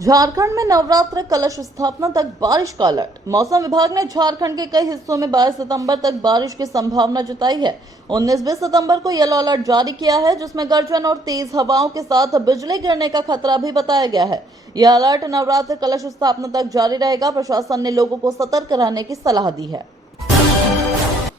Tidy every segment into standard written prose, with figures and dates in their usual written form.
झारखंड में नवरात्र कलश स्थापना तक बारिश का अलर्ट। मौसम विभाग ने झारखंड के कई हिस्सों में 22 सितंबर तक बारिश की संभावना जताई है। 19-20 सितंबर को येलो अलर्ट जारी किया है, जिसमें गर्जन और तेज हवाओं के साथ बिजली गिरने का खतरा भी बताया गया है। यह अलर्ट नवरात्र कलश स्थापना तक जारी रहेगा। प्रशासन ने लोगों को सतर्क रहने की सलाह दी है।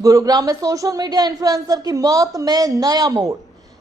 गुरुग्राम में सोशल मीडिया इन्फ्लुएंसर की मौत में नया मोड़।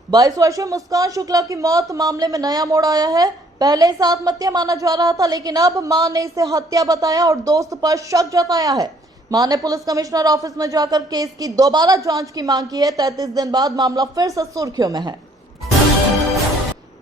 22 वर्षीय मुस्कान शुक्ला की मौत मामले में नया मोड़ आया है। पहले इसे आत्महत्या माना जा रहा था, लेकिन अब मां ने इसे हत्या बताया और दोस्त पर शक जताया है। मां ने पुलिस कमिश्नर ऑफिस में जाकर केस की दोबारा जांच की मांग की है। 33 दिन बाद मामला फिर से सुर्खियों में है।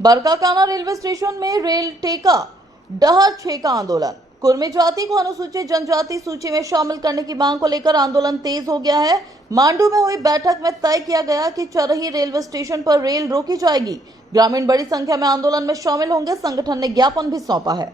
बरकाकाना रेलवे स्टेशन में रेल टेका डहर छेका आंदोलन। कुर्मी जाति को अनुसूचित जनजाति सूची में शामिल करने की मांग को लेकर आंदोलन तेज हो गया है। मांडू में हुई बैठक में तय किया गया कि चरही रेलवे स्टेशन पर रेल रोकी जाएगी। ग्रामीण बड़ी संख्या में आंदोलन में शामिल होंगे। संगठन ने ज्ञापन भी सौंपा है।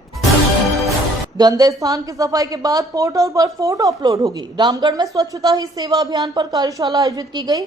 गंदे स्थान की सफाई के बाद पोर्टल पर फोटो अपलोड होगी। रामगढ़ में स्वच्छता ही सेवा अभियान पर कार्यशाला आयोजित की गई।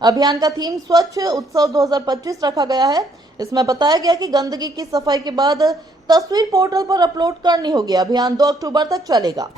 अभियान का थीम स्वच्छ उत्सव 2025 रखा गया है। इसमें बताया गया कि गंदगी की सफाई के बाद तस्वीर पोर्टल पर अपलोड करनी होगी। अभियान 2 अक्टूबर तक चलेगा।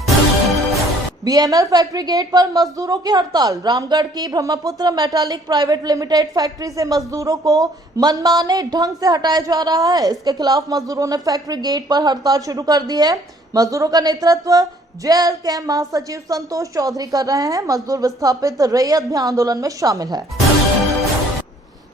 बीएमएल फैक्ट्री गेट पर मजदूरों की हड़ताल। रामगढ़ की Brahmaputra metallic private limited factory से मजदूरों को मनमाने ढंग से हटाया जा रहा है। इसके खिलाफ मजदूरों ने फैक्ट्री गेट पर हड़ताल शुरू कर दी है। मजदूरों का नेतृत्व जेएल के महासचिव संतोष चौधरी कर रहे हैं। मजदूर विस्थापित रैयत भी आंदोलन में शामिल है।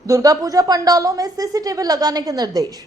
दुर्गा पूजा पंडालों में सीसीटीवी लगाने के निर्देश।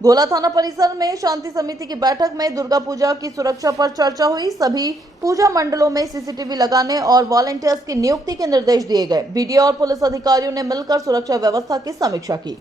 गोला थाना परिसर में शांति समिति की बैठक में दुर्गा पूजा की सुरक्षा पर चर्चा हुई। सभी पूजा मंडलों में सीसीटीवी लगाने और वॉलंटियर्स की नियुक्ति के निर्देश दिए गए। बीडीओ और पुलिस अधिकारियों ने मिलकर सुरक्षा व्यवस्था की समीक्षा की।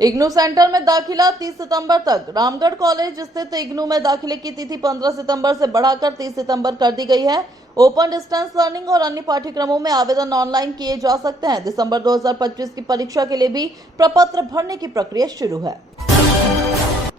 इग्नू सेंटर में दाखिला 30 सितंबर तक। रामगढ़ कॉलेज स्थित इग्नू में दाखिले की तिथि 15 सितंबर से बढ़ाकर 30 सितंबर कर दी गई है। ओपन डिस्टेंस लर्निंग और अन्य पाठ्यक्रमों में आवेदन ऑनलाइन किए जा सकते हैं। दिसंबर 2025 की परीक्षा के लिए भी प्रपत्र भरने की प्रक्रिया शुरू है।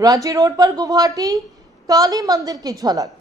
रांची रोड पर गुवाहाटी काली मंदिर की झलक।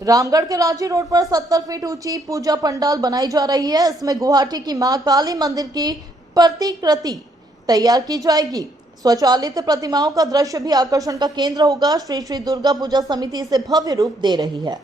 रामगढ़ के रांची रोड पर 70 फीट ऊंची पूजा पंडाल बनाई जा रही है। इसमें गुवाहाटी की मां काली मंदिर की प्रतिकृति तैयार की जाएगी। स्वचालित प्रतिमाओं का दृश्य भी आकर्षण का केंद्र होगा। श्री श्री दुर्गा पूजा समिति इसे भव्य रूप दे रही है।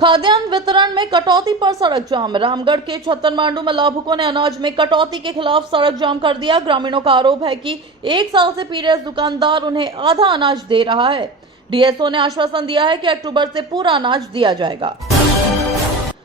खाद्यान्न वितरण में कटौती पर सड़क जाम। रामगढ़ के छत्तरमांडू में लाभुकों ने अनाज में कटौती के खिलाफ सड़क जाम कर दिया। ग्रामीणों का आरोप है कि 1 साल से पीडीएस दुकानदार उन्हें आधा अनाज दे रहा है। डीएसओ ने आश्वासन दिया है कि अक्टूबर से पूरा अनाज दिया जाएगा।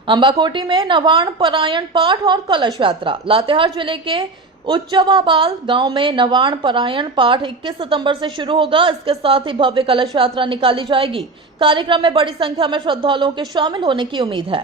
अंबाकोटी में नवाण परायण पाठ और कलश यात्रा। लातेहार जिले के उच्चवाबाल गांव में नवाण परायण पाठ 21 सितंबर से शुरू होगा। इसके साथ ही भव्य कलश यात्रा निकाली जाएगी। कार्यक्रम में बड़ी संख्या में श्रद्धालुओं के शामिल होने की उम्मीद है।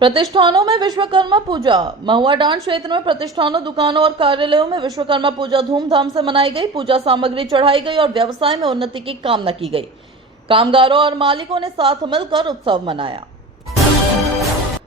प्रतिष्ठानों में विश्वकर्मा पूजा। महुआ डांड क्षेत्र में प्रतिष्ठानों, दुकानों और कार्यालयों में विश्वकर्मा पूजा धूमधाम से मनाई गई। पूजा सामग्री चढ़ाई गई और व्यवसाय में उन्नति की कामना की गई। कामगारों और मालिकों ने साथ मिलकर उत्सव मनाया।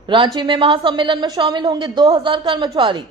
रांची में महासम्मेलन में शामिल होंगे 2000 कर्मचारी।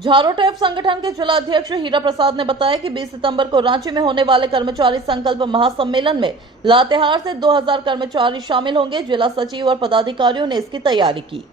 झारोटेप संगठन के जिला अध्यक्ष हीरा प्रसाद ने बताया कि 20 सितंबर को रांची में होने वाले कर्मचारी संकल्प महासम्मेलन में लातेहार से 2000 कर्मचारी शामिल होंगे। जिला सचिव और पदाधिकारियों ने इसकी तैयारी की।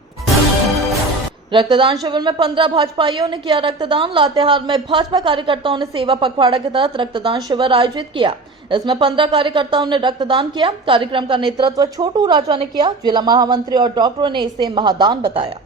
रक्तदान शिविर में 15 भाजपाइयों ने किया रक्तदान। लातेहार में भाजपा कार्यकर्ताओं ने सेवा पखवाड़ा के तहत रक्तदान शिविर आयोजित किया। इसमें 15 कार्यकर्ताओं ने रक्तदान किया। कार्यक्रम का नेतृत्व छोटू राजा ने किया। जिला महामंत्री और डॉक्टरों ने इसे महादान बताया।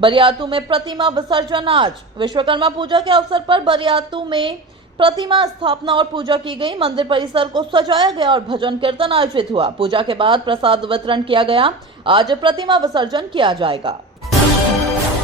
बरियातू में प्रतिमा विसर्जन आज। विश्वकर्मा पूजा के अवसर पर बरियातू में प्रतिमा स्थापना और पूजा की गई। मंदिर परिसर को सजाया गया और भजन कीर्तन आयोजित हुआ। पूजा के बाद प्रसाद वितरण किया गया। आज प्रतिमा विसर्जन किया जाएगा।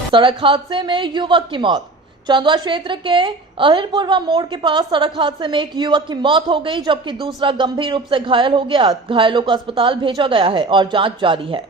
सड़क हादसे में युवक की मौत। चंदवा क्षेत्र के अहिरपुरवा मोड़ के पास सड़क हादसे में एक युवक की मौत हो गई, जबकि दूसरा गंभीर रूप से घायल हो गया। घायलों को अस्पताल भेजा गया है और जांच जारी है।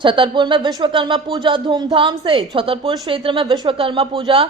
छतरपुर में विश्वकर्मा पूजा धूमधाम से। छतरपुर क्षेत्र में विश्वकर्मा पूजा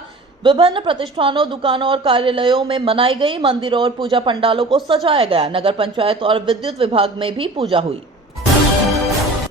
विभिन्न प्रतिष्ठानों, दुकानों और कार्यालयों में मनाई गई। मंदिरों और पूजा पंडालों को सजाया गया। नगर पंचायत और विद्युत विभाग में भी पूजा हुई।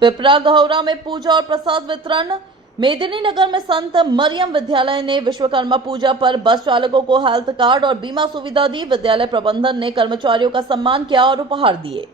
पिपरा गहौरा में पूजा और प्रसाद वितरण। मेदिनी नगर में संत मरियम विद्यालय ने विश्वकर्मा पूजा पर बस चालकों को हेल्थ कार्ड और बीमा सुविधा दी। विद्यालय प्रबंधन ने कर्मचारियों का सम्मान किया और उपहार दिए।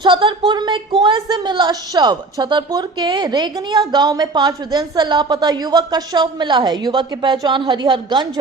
छतरपुर में कुएं से मिला शव। छतरपुर के रेगनिया गांव में 5 दिन से लापता युवक का शव मिला है। युवक की पहचान हरिहरगंज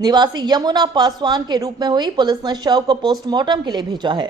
निवासी यमुना पासवान के रूप में हुई। पुलिस ने शव को पोस्टमार्टम के लिए भेजा है।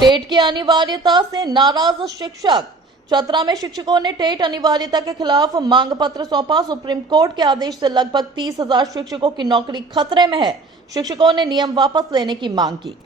टेट की अनिवार्यता से नाराज शिक्षक। चतरा में शिक्षकों ने टेट अनिवार्यता के खिलाफ मांग पत्र सौंपा। सुप्रीम कोर्ट के आदेश से लगभग 30,000 शिक्षकों की नौकरी खतरे में है। शिक्षकों ने नियम वापस लेने की मांग की।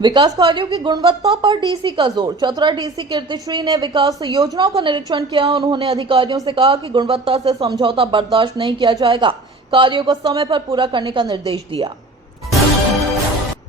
विकास कार्यों की गुणवत्ता पर डीसी का जोर। चतरा डीसी कीर्तिश्री ने विकास योजनाओं का निरीक्षण किया। उन्होंने अधिकारियों से कहा कि गुणवत्ता से समझौता बर्दाश्त नहीं किया जाएगा। कार्यों को समय पर पूरा करने का निर्देश दिया।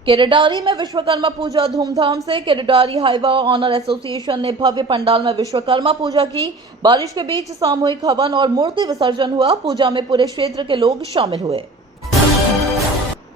केरेडारी में विश्वकर्मा पूजा धूमधाम से। केरेडारी हाईवा ऑनर एसोसिएशन ने भव्य पंडाल में विश्वकर्मा पूजा की। बारिश के बीच सामूहिक हवन और मूर्ति विसर्जन हुआ। पूजा में पूरे क्षेत्र के लोग शामिल हुए।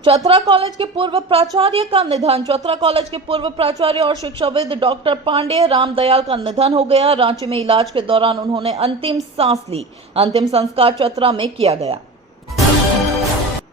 चतरा कॉलेज के पूर्व प्राचार्य का निधन। चतरा कॉलेज के पूर्व प्राचार्य और शिक्षाविद डॉक्टर पांडेय रामदयाल का निधन हो गया। रांची में इलाज के दौरान उन्होंने अंतिम सांस ली। अंतिम संस्कार चतरा में किया गया।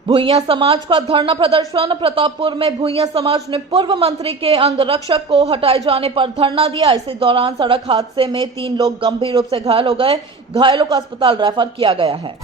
भूइया समाज का धरना प्रदर्शन। प्रतापपुर में भूइया समाज ने पूर्व मंत्री के अंगरक्षक को हटाए जाने पर धरना दिया। इसी दौरान सड़क हादसे में 3 लोग गंभीर रूप से घायल हो गए। घायलों को अस्पताल रेफर किया गया है।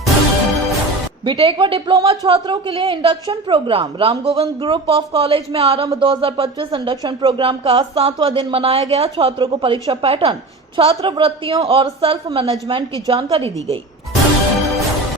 बीटेक व डिप्लोमा छात्रों के लिए induction programme. Ram Govind group of college में आरंभ 2025 इंडक्शन प्रोग्राम का 7वां दिन मनाया गया। छात्रों को परीक्षा पैटर्न, छात्रवृत्तियों और सेल्फ मैनेजमेंट की जानकारी दी गई।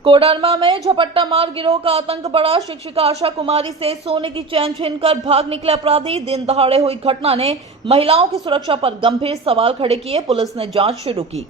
कोडरमा में झपट्टा मार गिरोह का आतंक बढ़ा। शिक्षिका आशा कुमारी से सोने की चैन छीनकर भाग निकले अपराधी। दिन दहाड़े हुई घटना ने महिलाओं की सुरक्षा पर गंभीर सवाल खड़े किए। पुलिस ने जांच शुरू की।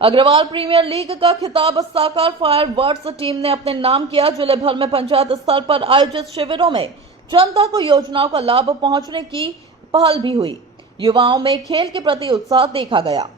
अग्रवाल प्रीमियर लीग का खिताब साकार फायरवर्ड्स टीम ने अपने नाम किया। जिले भर में पंचायत स्तर पर आयोजित शिविरों में जनता को योजनाओं का लाभ पहुंचने की पहल भी हुई। युवाओं में खेल के प्रति उत्साह देखा गया।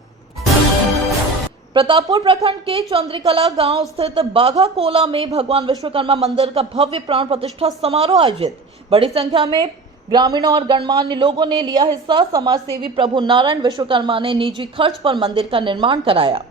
प्रतापपुर प्रखंड के चंद्रिकला गांव स्थित बाघा कोला में भगवान विश्वकर्मा मंदिर का भव्य प्राण प्रतिष्ठा समारोह आयोजित। बड़ी संख्या में ग्रामीणों और गणमान्य लोगों ने लिया हिस्सा। समाज सेवी प्रभु नारायण विश्वकर्मा ने निजी खर्च पर मंदिर का निर्माण कराया।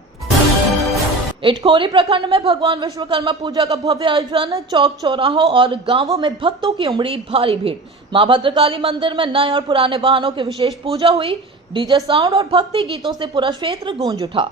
इटखोरी प्रखंड में भगवान विश्वकर्मा पूजा का भव्य आयोजन। चौक चौराहों और गांवों में भक्तों की उमड़ी भारी भीड़। मां भद्रकाली मंदिर में नए और पुराने वाहनों की विशेष पूजा हुई। डीजे साउंड और भक्ति गीतों से पूरा क्षेत्र गूंज उठा।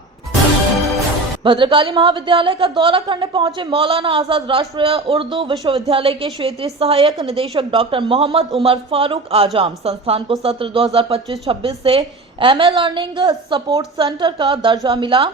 भद्रकाली महाविद्यालय का दौरा करने पहुंचे मौलाना आजाद राष्ट्रीय उर्दू विश्वविद्यालय के क्षेत्रीय सहायक निदेशक डॉक्टर मोहम्मद उमर फारूक आजम। संस्थान को सत्र 2025-26 से एमए लर्निंग सपोर्ट सेंटर का दर्जा मिला।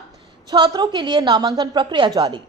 छात्रों के लिए नामांकन प्रक्रिया जारी।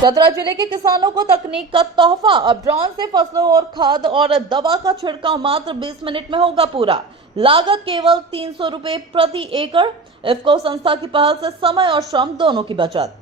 चतरा जिले के किसानों को तकनीक का तोहफा। अब ड्रोन से फसलों और खाद और दवा का छिड़काव मात्र 20 मिनट में होगा पूरा। लागत केवल 300 रुपए प्रति एकड़। इफ्को संस्था की पहल से समय और श्रम दोनों की बचत।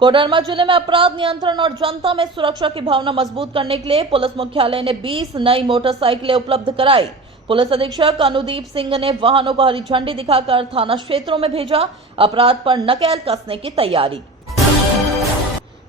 कोडरमा जिले में अपराध नियंत्रण और जनता में सुरक्षा की भावना मजबूत करने के लिए पुलिस मुख्यालय ने 20 नई मोटरसाइकिलें उपलब्ध कराई। पुलिस अधीक्षक अनुदीप सिंह ने वाहनों को हरी झंडी दिखाकर थाना क्षेत्रों में भेजा। अपराध पर नकेल कसने की तैयारी।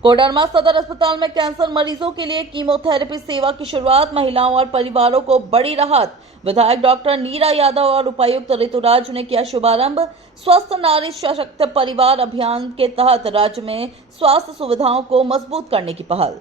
कोडरमा सदर अस्पताल में कैंसर मरीजों के लिए कीमोथेरेपी सेवा की शुरुआत। महिलाओं और परिवारों को बड़ी राहत। विधायक डॉक्टर नीरा यादव और उपायुक्त ऋतुराज ने किया शुभारंभ। स्वस्थ नारी सशक्त परिवार अभियान के तहत राज्य में स्वास्थ्य सुविधाओं को मजबूत करने की पहल।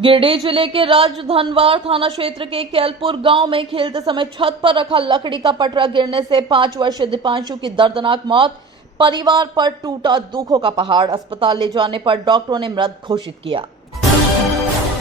गिरिडीह जिले के राजधनवार थाना क्षेत्र के केलपुर गांव में खेलते समय छत पर रखा लकड़ी का पटरा गिरने से 5 वर्षीय दीपांशु की दर्दनाक मौत। परिवार पर टूटा दुखों का पहाड़। अस्पताल ले जाने पर डॉक्टरों ने मृत घोषित किया।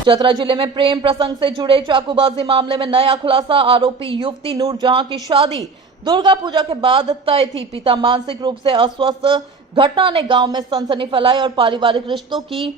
चतरा जिले में प्रेम प्रसंग से जुड़े चाकूबाजी मामले में नया खुलासा। आरोपी युवती नूरजहां की शादी दुर्गा पूजा के बाद तय थी। पिता मानसिक रूप से अस्वस्थ। घटना ने गांव में सनसनी फैलाई और पारिवारिक रिश्तों की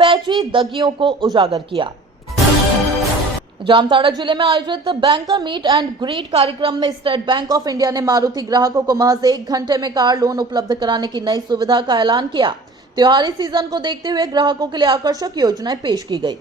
पेचीदगियों को उजागर किया। जामताड़ा जिले में आयोजित बैंकर मीट एंड ग्रीट कार्यक्रम में स्टेट बैंक ऑफ इंडिया ने मारुति ग्राहकों को महज 1 घंटे में कार लोन उपलब्ध कराने की नई सुविधा का ऐलान किया। त्योहारी सीजन को देखते हुए ग्राहकों के लिए आकर्षक योजनाएं पेश की गई।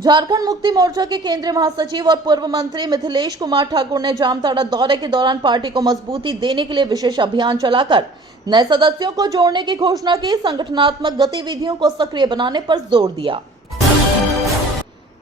झारखंड मुक्ति मोर्चा के केंद्रीय महासचिव और पूर्व मंत्री मिथिलेश कुमार ठाकुर ने जामताड़ा दौरे के दौरान पार्टी को मजबूती देने के लिए विशेष अभियान चलाकर नए सदस्यों को जोड़ने की घोषणा की। संगठनात्मक गतिविधियों को सक्रिय बनाने पर जोर दिया।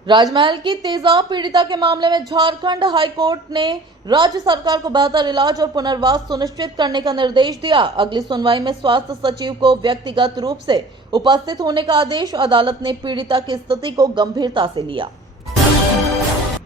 राजमहल की तेजाब पीड़िता के मामले में झारखंड हाईकोर्ट ने राज्य सरकार को बेहतर इलाज और पुनर्वास सुनिश्चित करने का निर्देश दिया। अगली सुनवाई में स्वास्थ्य सचिव को व्यक्तिगत रूप से उपस्थित होने का आदेश। अदालत ने पीड़िता की स्थिति को गंभीरता से लिया।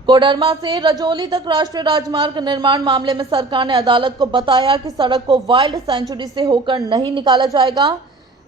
कोडरमा से रजौली तक राष्ट्रीय राजमार्ग निर्माण मामले में सरकार ने अदालत को बताया कि सड़क को वाइल्ड सेंचुरी से होकर नहीं निकाला जाएगा।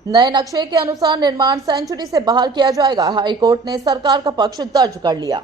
नए नक्शे के अनुसार निर्माण सेंचुरी से बाहर किया जाएगा। हाईकोर्ट ने सरकार का पक्ष दर्ज कर लिया।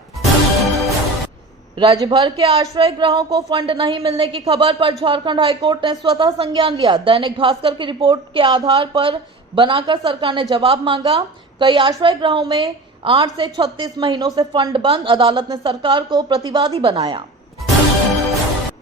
राज्य भर के आश्रय गृहों को फंड नहीं मिलने की खबर पर झारखंड हाईकोर्ट ने स्वतः संज्ञान लिया। दैनिक भास्कर की रिपोर्ट के आधार पर बनाकर सरकार ने जवाब मांगा। कई आश्रय गृहों में 8 से 36 महीनों से फंड बंद। अदालत ने सरकार को प्रतिवादी बनाया।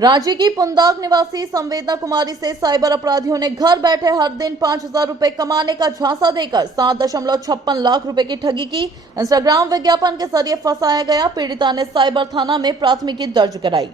रांची की पुंदाग निवासी संवेदना कुमारी से साइबर अपराधियों ने घर बैठे हर दिन 5,000 रुपए कमाने का झांसा देकर 7.56 लाख रुपए की ठगी की। इंस्टाग्राम विज्ञापन के जरिए फंसाया गया। पीड़िता ने साइबर थाना में प्राथमिकी दर्ज कराई।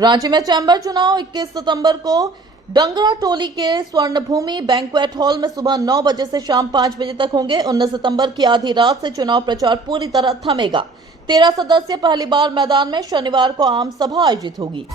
रांची में चैंबर चुनाव 21 सितंबर को डंगरा टोली के स्वर्णभूमि बैंक्वेट हॉल में सुबह 9 बजे से शाम 5 बजे तक होंगे। 19 सितंबर की आधी रात से चुनाव प्रचार पूरी तरह थमेगा। 13 सदस्य पहली बार मैदान में। शनिवार को आम सभा आयोजित होगी।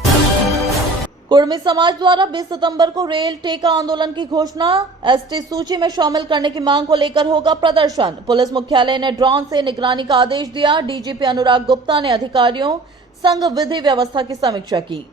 कुर्मी समाज द्वारा 20 सितंबर को रेल टेका आंदोलन की घोषणा। एसटी सूची में शामिल करने की मांग को लेकर होगा प्रदर्शन। पुलिस मुख्यालय ने ड्रोन से निगरानी का आदेश दिया। डीजीपी अनुराग गुप्ता ने अधिकारियों संग विधि व्यवस्था की समीक्षा की।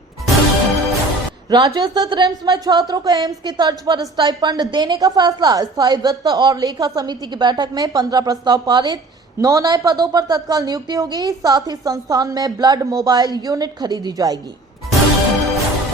रांची स्थित रिम्स में छात्रों को एम्स की तर्ज पर स्टाइपेंड देने का फैसला। स्थायी वित्त और लेखा समिति की बैठक में 15 प्रस्ताव पारित। 9 नए पदों पर तत्काल नियुक्ति होगी। साथ ही संस्थान में ब्लड मोबाइल यूनिट खरीदी जाएगी।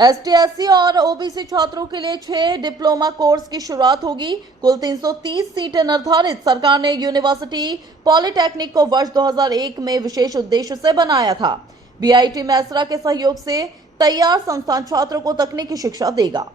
एसटी, एससी और ओबीसी छात्रों के लिए 6 डिप्लोमा कोर्स की शुरुआत होगी। कुल 330 सीटें निर्धारित। सरकार ने यूनिवर्सिटी पॉलिटेक्निक को वर्ष 2001 में विशेष उद्देश्य से बनाया था। बीआईटी मैसरा के सहयोग से तैयार संस्थान छात्रों को तकनीकी शिक्षा देगा।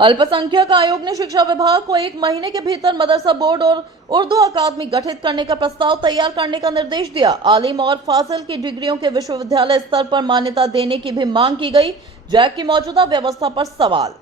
अल्पसंख्यक आयोग ने शिक्षा विभाग को 1 महीने के भीतर मदरसा बोर्ड और उर्दू अकादमी गठित करने का प्रस्ताव तैयार करने का निर्देश दिया। आलिम और फाजिल की डिग्रियों के विश्वविद्यालय स्तर पर मान्यता देने की भी मांग की गई। जैक की मौजूदा व्यवस्था पर सवाल।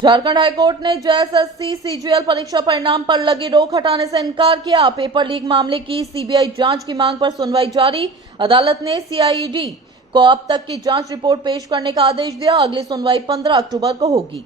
झारखंड हाईकोर्ट ने जेएसएससी सीजीएल परीक्षा परिणाम पर लगी रोक हटाने से इनकार किया। पेपर लीक मामले की सीबीआई जांच की मांग पर सुनवाई जारी। अदालत ने सीआईडी को अब तक की जांच रिपोर्ट पेश करने का आदेश दिया। अगली सुनवाई 15 अक्टूबर को होगी।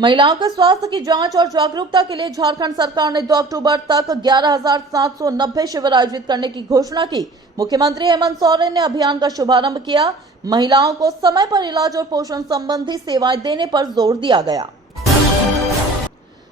महिलाओं के स्वास्थ्य की जांच और जागरूकता के लिए झारखंड सरकार ने 2 अक्टूबर तक 11,790 शिविर आयोजित करने की घोषणा की। मुख्यमंत्री हेमंत सोरेन ने अभियान का शुभारंभ किया। महिलाओं को समय पर इलाज और पोषण संबंधी सेवाएं देने पर जोर दिया गया।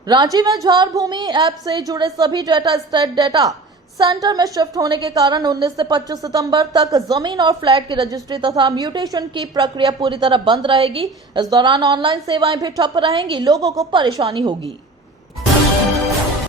रांची में झारभूमि ऐप से जुड़े सभी डेटा स्टेट डेटा सेंटर में शिफ्ट होने के कारण 19 से 25 सितंबर तक जमीन और फ्लैट की रजिस्ट्री तथा म्यूटेशन की प्रक्रिया पूरी तरह बंद रहेगी। इस दौरान ऑनलाइन सेवाएं भी ठप रहेंगी। लोगों को परेशानी होगी।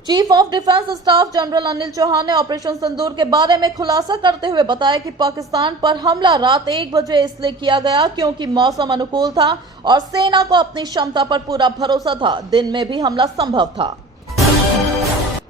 Chief of defence staff general Anil Chauhan ने ऑपरेशन सिंदूर के बारे में खुलासा करते हुए बताया कि पाकिस्तान पर हमला रात 1 बजे इसलिए किया गया क्योंकि मौसम अनुकूल था और सेना को अपनी क्षमता पर पूरा भरोसा था। दिन में भी हमला संभव था।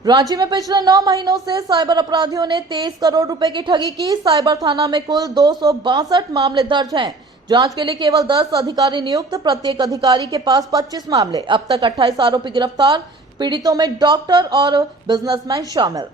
रांची में पिछले 9 महीनों से साइबर अपराधियों ने 23 करोड़ रुपए की ठगी की। साइबर थाना में कुल 262 मामले दर्ज हैं। जांच के लिए केवल 10 अधिकारी नियुक्त। प्रत्येक अधिकारी के पास 25 मामले। अब तक 28 आरोपी गिरफ्तार। पीड़ितों में डॉक्टर और बिजनेसमैन शामिल।